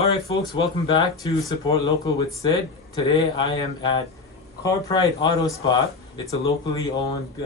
All right, folks, welcome back to Support Local with Sid. Today I am at Car Pride Auto Spa. It's a locally owned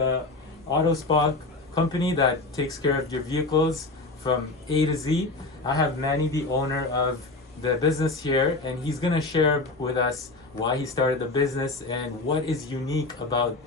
auto spa company that takes care of your vehicles from A to Z. I have Manny, the owner of the business here, and he's going to share with us why he started the business and what is unique about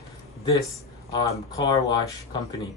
this car wash company.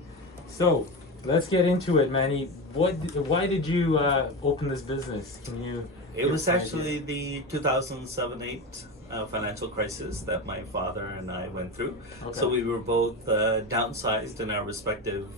So let's get into it, Manny. Why did you open this business? Can you? It was actually the 2007-8 financial crisis that my father and I went through. Okay. So we were both downsized in our respective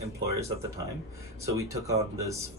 employers at the time. So we took on this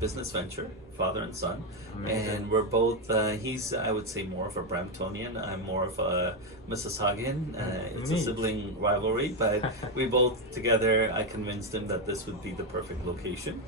business venture, father and son. Amazing. And we're both, he's, I would say, more of a Bramptonian. I'm more of a Mississaugan. It's a Neat. sibling rivalry, but we both together, I convinced him that this would be the perfect location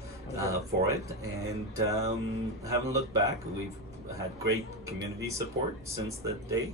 for it. And haven't looked back. We've had great community support since that day.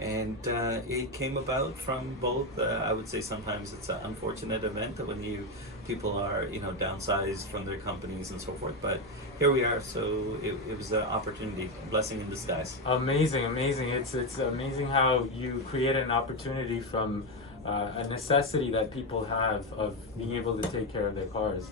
And it came about from both, I would say sometimes it's an unfortunate event when people are, downsized from their companies and so forth. But here we are, so it was an opportunity, blessing in disguise. Amazing. It's amazing how you create an opportunity from a necessity that people have of being able to take care of their cars.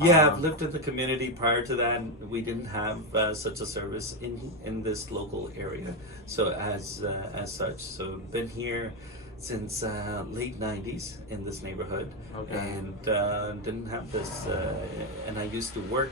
Yeah, I've lived in the community. Prior to that, we didn't have such a service in this local area. So as such, so been here since late 90s in this neighborhood. Okay. And didn't have this. And I used to work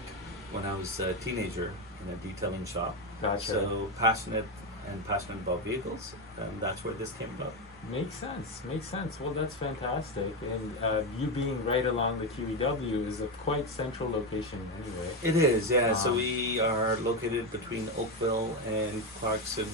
when I was a teenager in a detailing shop. Gotcha. So passionate about vehicles, and that's where this came about. Makes sense. Well, that's fantastic. And you being right along the QEW is a quite central location anyway. It is, yeah. So we are located between Oakville and Clarkson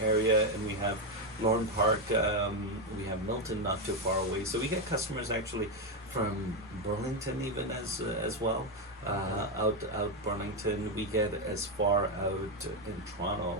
area, and we have Lorne Park. We have Milton not too far away. So we get customers actually from Burlington even as well. Out Burlington, we get as far out in Toronto.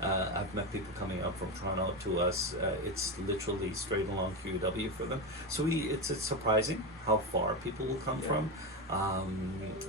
I've met people coming up from Toronto to us. It's literally straight along QEW for them. So it's surprising how far people will come from.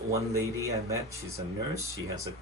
One lady I met, she's a nurse. She has a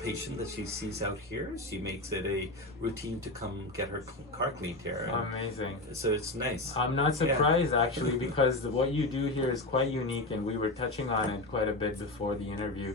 patient that she sees out here. She makes it a routine to come get her car cleaned here. Amazing. So it's nice. I'm not surprised actually, because what you do here is quite unique, and we were touching on it quite a bit before the interview.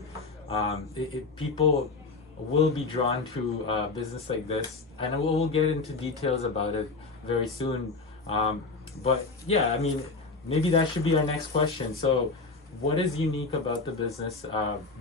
People will be drawn to a business like this, and we'll get into details about it very soon. But yeah, I mean, maybe that should be our next question. So, what is unique about the business?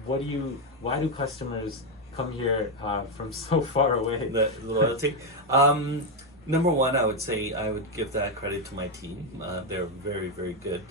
Why do customers come here from so far away? The loyalty. Number one, I would say I would give that credit to my team. They're very, very good.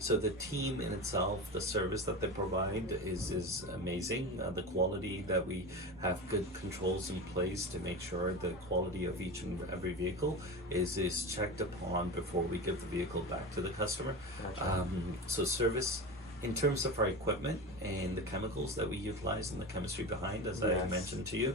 So the team in itself, the service that they provide is amazing. The quality that we have good controls in place to make sure the quality of each and every vehicle is checked upon before we give the vehicle back to the customer. Gotcha. So service. In terms of our equipment and the chemicals that we utilize and the chemistry behind, as I mentioned to you,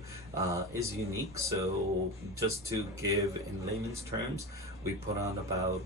is unique. So just to give in layman's terms, we put on about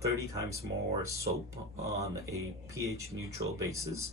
30 times more soap on a pH neutral basis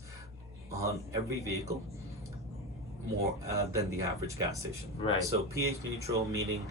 on every vehicle, more than the average gas station. Right. So pH neutral meaning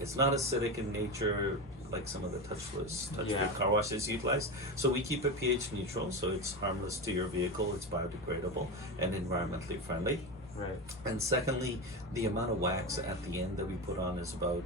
it's not acidic in nature like some of the touch-free car washes utilize. So we keep it pH neutral, so it's harmless to your vehicle, it's biodegradable and environmentally friendly. Right. And secondly, the amount of wax at the end that we put on is about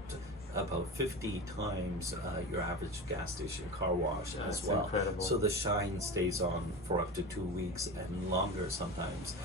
50 times your average gas station car wash as well. Incredible. So the shine stays on for up to 2 weeks and longer sometimes,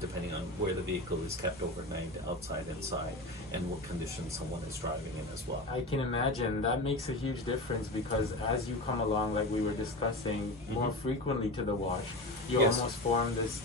depending on where the vehicle is kept overnight, outside, inside, and what condition someone is driving in as well. I can imagine that makes a huge difference, because as you come along, like we were discussing, more frequently to the wash, you almost form this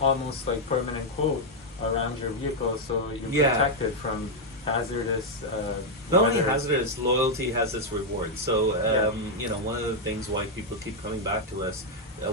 almost like permanent coat around your vehicle, so you're protected from hazardous not only hazardous, loyalty has its reward. So one of the things why people keep coming back to us,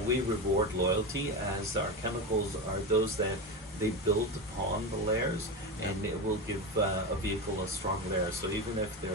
we reward loyalty, as our chemicals are those that they build upon the layers, and it will give a vehicle a strong layer. So even if they're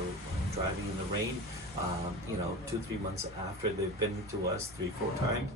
driving in the rain, 2-3 months after they've been to us 3-4 times,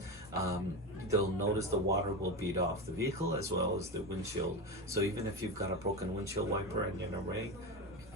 they'll notice the water will beat off the vehicle as well as the windshield. So even if you've got a broken windshield wiper and you're in a rain,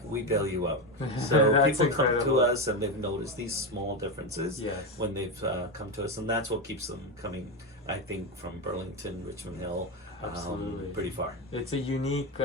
we bail you out. So That's people come to incredible. us and they've noticed these small differences Yes. when they've come to us, and that's what keeps them coming. I think from Burlington, Richmond Hill, Absolutely. pretty far. It's a unique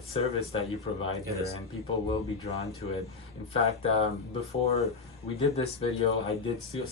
service that you provide It here, is. and people will be drawn to it. In fact, before we did this video, I did see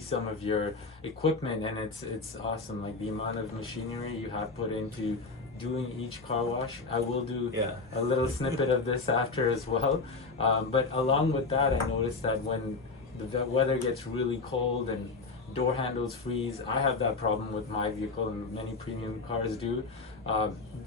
some of your equipment, and it's awesome. Like the amount of machinery you have put into doing each car wash. I will do Yeah. a little snippet of this after as well. But along with that, I noticed that when the weather gets really cold and door handles freeze, I have that problem with my vehicle, and many premium cars do.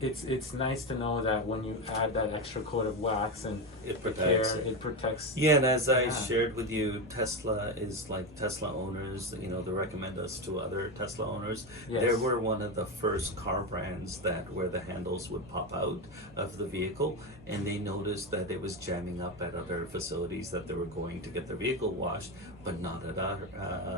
It's nice to know that when you add that extra coat of wax and It the protects care, it. it protects. Yeah, and as I Yeah. shared with you, Tesla is like Tesla owners, you know, they recommend us to other Tesla owners. Yes. They were one of the first car brands that where the handles would pop out of the vehicle, and they noticed that it was jamming up at other facilities that they were going to get their vehicle washed, but not at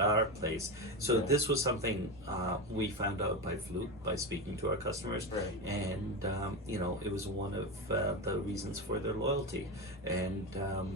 our place. So Right. this was something we found out by fluke by speaking to our customers, Right. and you know, it was one of the reasons for their loyalty. And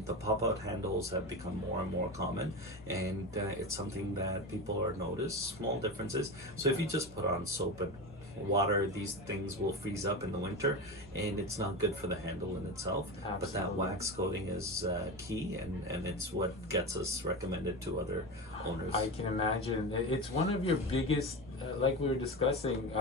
the pop-out handles have become more and more common, and it's something that people are noticed, small differences. So if you just put on soap and water, these things will freeze up in the winter, and it's not good for the handle in itself. But that Absolutely. wax coating is key, and it's what gets us recommended to other owners. I can imagine. It's one of your biggest, like we were discussing,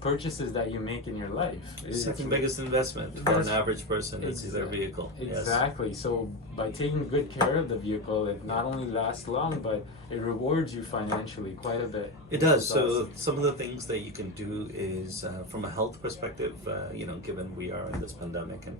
purchases that you make in your life. Second biggest investment for an average person is their vehicle. Yes. Exactly. So by taking good care of the vehicle, it not only lasts long, but it rewards you financially quite a bit. It does. It So does. some of the things that you can do is, from a health perspective, you know, given we are in this pandemic, and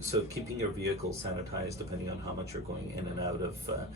so keeping your vehicle sanitized, depending on how much you're going in and out of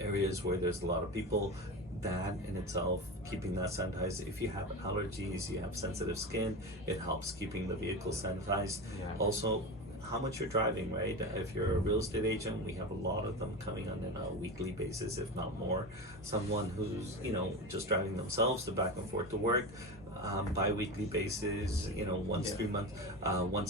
areas where there's a lot of people, that in itself, keeping that sanitized. If you have allergies, you have sensitive skin, it helps keeping the vehicle sanitized. Yeah. Also, how much you're driving, right? If you're a real estate agent, we have a lot of them coming on a weekly basis, if not more. Someone who's, you know, just driving themselves to back and forth to work, bi-weekly basis, you know, once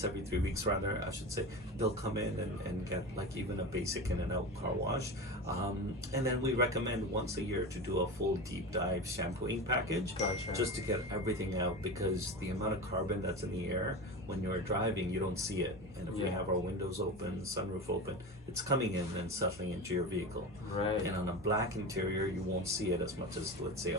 every 3 weeks rather, I should say, they'll come in and get like even a basic in and out car wash. And then we recommend once a year to do a full deep dive shampooing package, Gotcha. just to get everything out, because the amount of carbon that's in the air when you're driving, you don't see it. And if we Yeah. have our windows open, sunroof open, it's coming in and settling into your vehicle. Right. And on a black interior, you won't see it as much as, let's say, a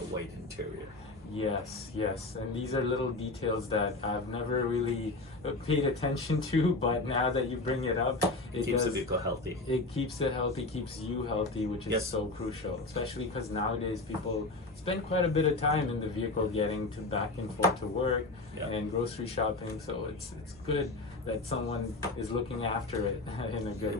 white interior. Yes, yes. And these are little details that I've never really paid attention to, but now that you bring it up, It keeps the vehicle healthy. it keeps it healthy, keeps you healthy, which is Yep. so crucial, especially because nowadays people spend quite a bit of time in the vehicle getting to back and forth to work Yep. and grocery shopping, so it's good that someone is looking after it in a good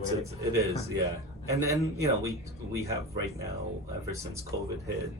way. It is, yeah. And then, you know, we have right now, ever since COVID hit,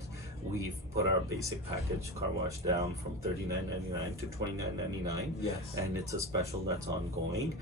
we've put our basic package car wash down from $39.99 to $29.99. Yes. And it's a special that's ongoing.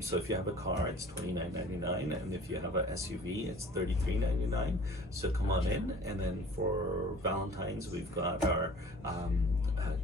So if you have a car, it's $29.99, and if you have a SUV, it's $33.99. So come on in. And then for Valentine's, we've got our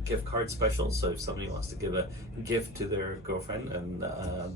gift card special. So if somebody wants to give a gift to their girlfriend and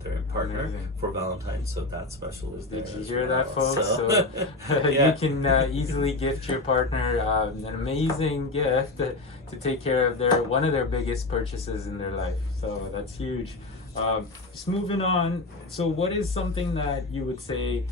their partner Amazing. for Valentine's, so that special is there. Did you as hear that, well. folks? So, So yeah. you can easily gift your partner an amazing gift to take care of one of their biggest purchases in their life. So that's huge. Just moving on. So what is something that you would say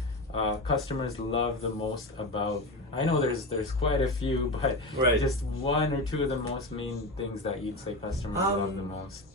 customers love the most about? I know there's quite a few, but Right. just one or two of the most main things that you'd say customers love the most.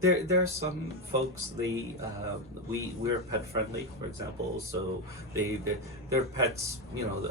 There are some folks we're pet friendly, for example. So their pets, you know,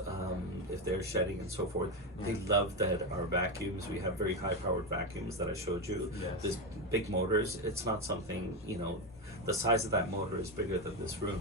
if they're shedding and so forth, they love that our vacuums. We have very high powered vacuums that I showed you. Yes. There's big motors. It's not something, you know, the size of that motor is bigger than this room.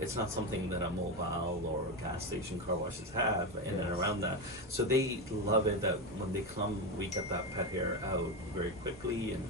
It's not something that a mobile or gas station car washes have in and Yes. around that. So they love it that when they come, we get that pet hair out very quickly and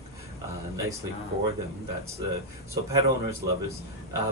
nicely Wow. for them. That's so pet owners love us.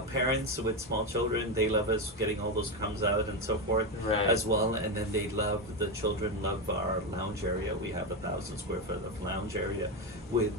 Parents with small children, they love us getting all those crumbs out and so forth Right. as well. And then the children love our lounge area. We have 1,000 square foot of lounge area with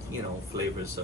flavors,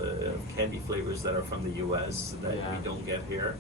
candy flavors that are from the U.S. that Yeah. we don't get here.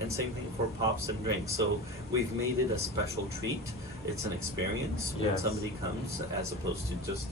And same thing for pops and drinks. So we've made it a special treat. It's an experience when Yes. somebody comes, as opposed to just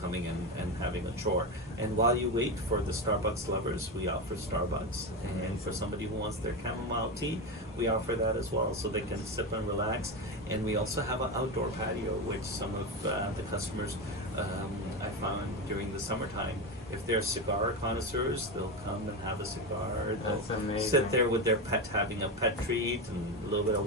coming in and having a chore. And while you wait for the Starbucks lovers, we offer Starbucks. And for somebody who wants their chamomile tea, we offer that as well, so they can sip and relax. And we also have an outdoor patio, which some of the customers I found during the summertime, if they're cigar connoisseurs, they'll come and have a cigar. They'll That's amazing. sit there with their pet, having a pet treat and a little bit of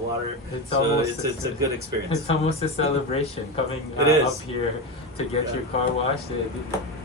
water. It's So almost it's a good experience. It's almost a celebration coming It is. up here to get Yeah. your car washed. It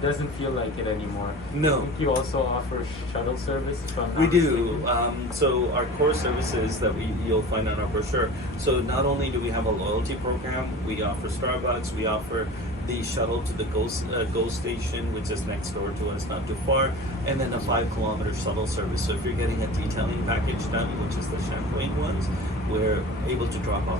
doesn't feel like it anymore. I No. think you also offer shuttle service, if I'm not We do. mistaken. So our core services that you'll find on our brochure. So not only do we have a loyalty program, we offer Starbucks. We offer the shuttle to the GO station, which is next door to us, not too far, and then a 5-kilometer shuttle service. So if you're getting a detailing package done, which is the shampooing ones, we're able to drop off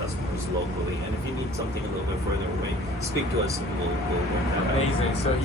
customers locally. And if you need something a little bit further away, speak to us and we'll work that out. Amazing. So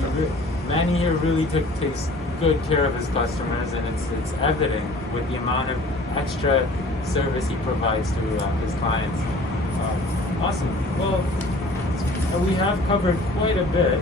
Manny here really takes good care of his customers, and it's evident with the amount of extra service he provides to his clients. Awesome. Well, we have covered quite a bit.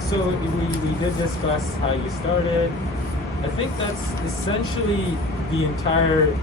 So we did discuss how you started. I think that's essentially the entire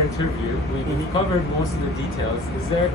interview. We've covered most of the details. Is there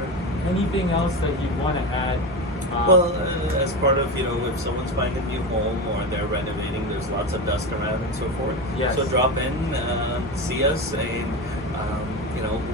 anything else that you'd want to add? Well, as part of, if someone's buying a new home or they're renovating, there's lots of dust around and so forth. Yes. So drop in, see us, and,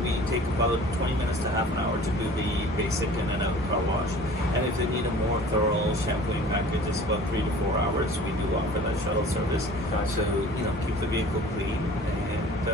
we take about 20 minutes to half an hour to do the basic in and out car wash. And if you need a more thorough shampooing package, it's about 3 to 4 hours. We do offer that shuttle service. Gotcha. So, keep the vehicle clean and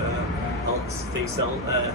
help stay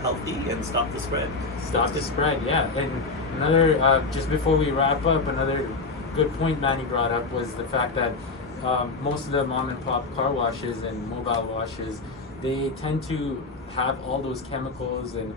healthy and stop the spread. Stop the spread, yeah. And another, just before we wrap up, another good point Manny brought up was the fact that most of the mom and pop car washes and mobile washes, they tend to have all those chemicals and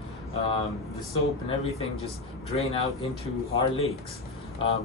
the soap and everything just drain out into our lakes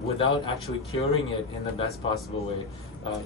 without actually curing it in the best possible way.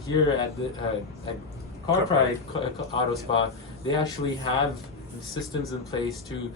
Here at Car Pride Auto Spa, they actually have systems in place to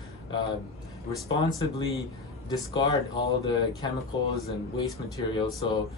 responsibly discard all the chemicals and waste materials, so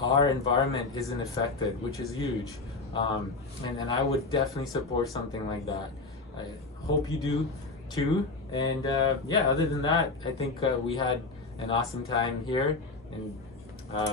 our environment isn't affected, which is huge. And I would definitely support something like that. I hope you do too. And other than that, I think we had an awesome time here. And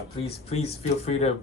please feel free to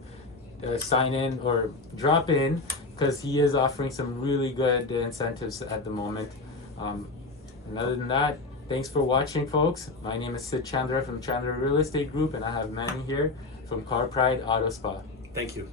sign in or drop in, because he is offering some really good incentives at the moment. And other than that, thanks for watching, folks. My name is Sid Chandra from Chandra Real Estate Group, and I have Manny here from Car Pride Auto Spa. Thank you.